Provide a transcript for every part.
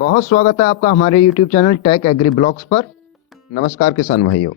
बहुत स्वागत है आपका हमारे YouTube channel tech agri blogs पर। नमस्कार किसान भाइयों।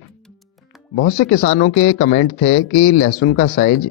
बहुत से किसानों के कमेंट थे कि लहसुन का साइज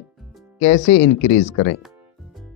कैसे इंक्रीज करें।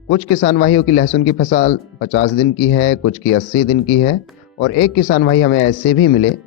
कुछ किसान भाइयों की लहसुन की फसल 50 दिन की है, कुछ की 80 दिन की है और एक किसान भाई हमें ऐसे भी मिले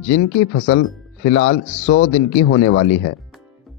जिनकी फसल फिलहाल 100 दिन की होने वाली है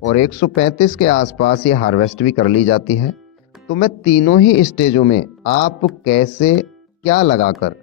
और 135 के आसपास ये हार्वेस्ट भी कर ली जाती है। तो मैं तीनों ही स्टेजों में आप कैसे क्या लगाकर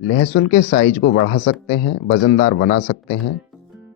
लहसुन के साइज को बढ़ा सकते हैं, वजनदार बना सकते हैं,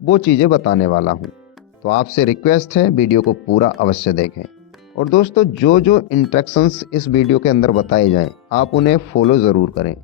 वो चीज़ें बताने वाला हूँ। तो आपसे रिक्वेस्ट है वीडियो को पूरा अवश्य देखें। और दोस्तों, जो जो इंस्ट्रक्शंस इस वीडियो के अंदर बताए जाएं आप उन्हें फॉलो ज़रूर करें।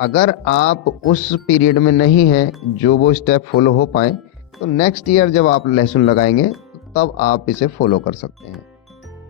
अगर आप उस पीरियड में नहीं हैं जो वो स्टेप फॉलो हो पाए तो नेक्स्ट ईयर जब आप लहसुन लगाएंगे तब आप इसे फॉलो कर सकते हैं।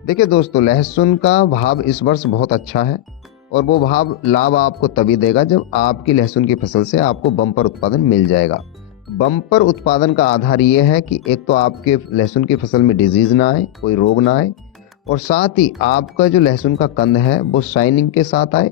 देखिए दोस्तों, लहसुन का भाव इस वर्ष बहुत अच्छा है और वो भाव लाभ आपको तभी देगा जब आपकी लहसुन की फसल से आपको बम्पर उत्पादन मिल जाएगा। बम्पर उत्पादन का आधार ये है कि एक तो आपके लहसुन की फसल में डिजीज़ ना आए, कोई रोग ना आए और साथ ही आपका जो लहसुन का कंद है वो शाइनिंग के साथ आए,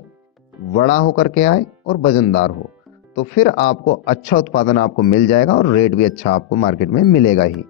बड़ा होकर के आए और वजनदार हो। तो फिर आपको अच्छा उत्पादन आपको मिल जाएगा और रेट भी अच्छा आपको मार्केट में मिलेगा ही।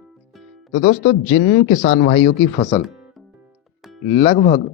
तो दोस्तों, जिन किसान भाइयों की फसल लगभग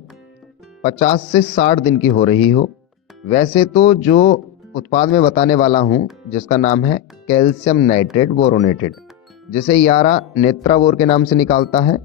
50 से 60 दिन की हो रही हो, वैसे तो जो उत्पाद मैं बताने वाला हूं जिसका नाम है कैल्शियम नाइट्रेट बोरोनेटेड, जिसे यारा नेत्रावोर के नाम से निकालता है,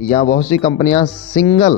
या बहुत सी कंपनियां सिंगल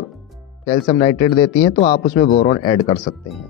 कैल्शियम नाइट्रेट देती हैं तो आप उसमें बोरोन ऐड कर सकते हैं।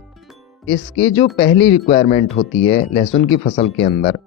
इसकी जो पहली रिक्वायरमेंट होती है लहसुन की फसल के अंदर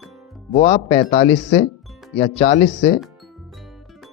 वो आप 45 से या 40 से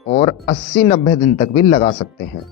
और 80-90 दिन तक भी लगा सकते हैं।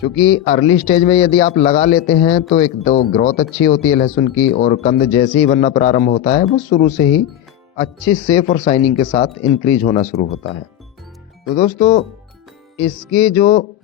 क्योंकि अर्ली स्टेज में यदि आप लगा लेते हैं तो एक तो ग्रोथ अच्छी होती है लहसुन की और कंद जैसे ही बनना प्रारंभ होता है वो शुरू से ही अच्छी सेफ और शाइनिंग के साथ इंक्रीज होना शुरू होता है। तो दोस्तों, इसकी जो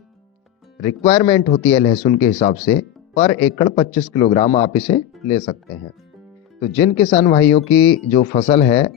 रिक्वायरमेंट होती है लहसुन के हिसाब से पर एकड़ 25 किलोग्राम आप इसे ले सकते हैं। तो जिन किसान भाइयों की जो फसल है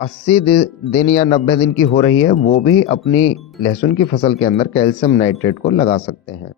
80 दिन या 90 दिन की हो रही है वो भी अपनी लहसुन की फसल के अंदर कैल्शियम नाइट्रेट को लगा सकते हैं।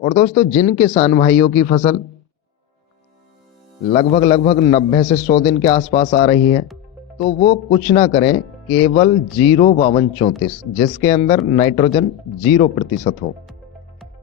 और दोस्तों, जिन किसान भाइयों की फसल लगभग 90 से 100 दिन के आसपास आ रही है तो वो कुछ ना करें, केवल 05234 जिसके अंदर नाइट्रोजन 0% हो,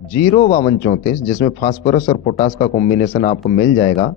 05234 जिसमें फास्फोरस और पोटास का कॉम्बिनेशन आपको मिल जाएगा,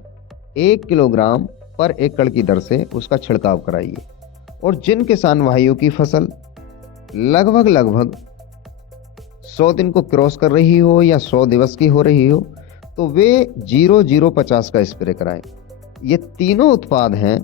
1 किलोग्राम पर एकड़ की दर से उसका छिड़काव कराइए। और जिन किसान भाइयों की फसल लगभग 100 दिन को क्रॉस कर रही हो या 100 दिवस की हो रही हो तो वे 0050 का स्प्रे कराएं। ये तीनों उत्पाद हैं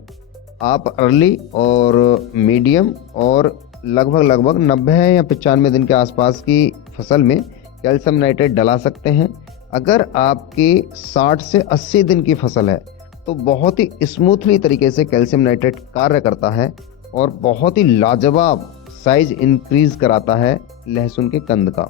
आप अर्ली और मीडियम और लगभग 90 या 95 दिन के आसपास की फसल में कैल्शियम नाइट्रेट डला सकते हैं। अगर आपकी 60 से 80 दिन की फसल है तो बहुत ही स्मूथली तरीके से कैल्शियम नाइट्रेट कार्य करता है और बहुत ही लाजवाब साइज इंक्रीज कराता है लहसुन के कंद का।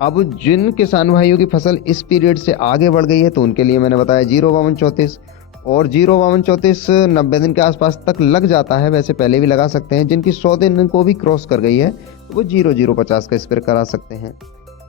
अब जिन किसान भाइयों की फसल इस पीरियड से आगे बढ़ गई है तो उनके लिए मैंने बताया 05234 और 05234 90 दिन के आसपास तक लग जाता है, वैसे पहले भी लगा सकते हैं। जिनकी 100 दिन को भी क्रॉस कर गई है तो वो 0050 का स्प्रे करा सकते हैं।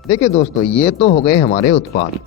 देखिए दोस्तों, ये तो हो गए हमारे उत्पाद।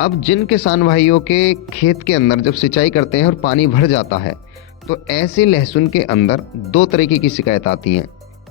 अब जिन किसान भाइयों के खेत के अंदर जब सिंचाई करते हैं और पानी भर जाता है तो ऐसे लहसुन के अंदर 2 तरीके की शिकायत आती हैं।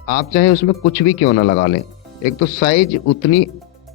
आप चाहे उसमें कुछ भी क्यों ना लगा लें, एक तो साइज उतनी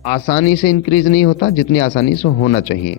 आसानी से इंक्रीज नहीं होता जितनी आसानी से होना चाहिए।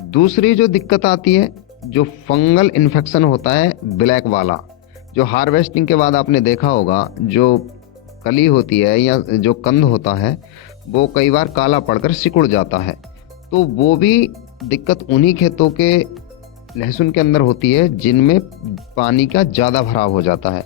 दूसरी जो दिक्कत आती है, जो फंगल इन्फेक्शन होता है ब्लैक वाला, जो हार्वेस्टिंग के बाद आपने देखा होगा जो कली होती है या जो कंद होता है वो कई बार काला पड़कर सिकुड़ जाता है। तो वो भी दिक्कत उन्हीं खेतों के लहसुन के अंदर होती है जिनमें पानी का ज़्यादा भराव हो जाता है।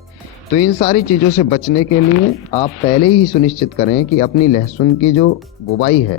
तो इन सारी चीज़ों से बचने के लिए आप पहले ही सुनिश्चित करें कि अपनी लहसुन की जो बुवाई है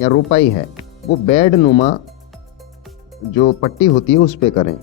या रोपाई है वो बेड नुमा जो पट्टी होती है उस पे करें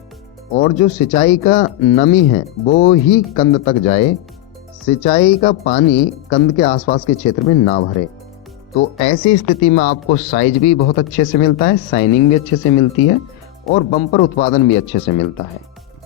और जो सिंचाई का नमी है वो ही कंद तक जाए, सिंचाई का पानी कंद के आसपास के क्षेत्र में ना भरे। तो ऐसी स्थिति में आपको साइज भी बहुत अच्छे से मिलता है, शाइनिंग भी अच्छे से मिलती है और बम्पर उत्पादन भी अच्छे से मिलता है।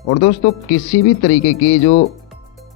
और दोस्तों, किसी भी तरीके की जो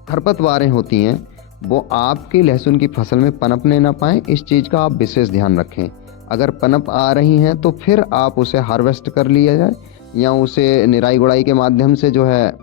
खरपतवारें होती हैं वो आपकी लहसुन की फसल में पनपने ना पाएँ, इस चीज़ का आप विशेष ध्यान रखें। अगर पनप आ रही हैं तो फिर आप उसे हार्वेस्ट कर लिया जाए या उसे निराई गुड़ाई के माध्यम से जो है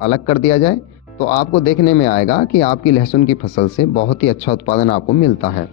अलग कर दिया जाए, तो आपको देखने में आएगा कि आपकी लहसुन की फसल से बहुत ही अच्छा उत्पादन आपको मिलता है।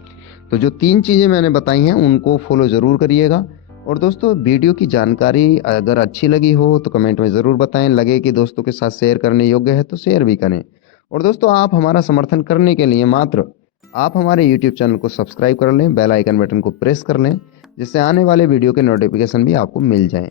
तो जो 3 चीज़ें मैंने बताई हैं उनको फॉलो ज़रूर करिएगा। और दोस्तों, वीडियो की जानकारी अगर अच्छी लगी हो तो कमेंट में ज़रूर बताएं। लगे कि दोस्तों के साथ शेयर करने योग्य है तो शेयर भी करें। और दोस्तों, आप हमारा समर्थन करने के लिए मात्र आप हमारे यूट्यूब चैनल को सब्सक्राइब कर लें, बेल आइकन बटन को प्रेस कर लें, जिससे आने वाले वीडियो के नोटिफिकेशन भी आपको मिल जाएं।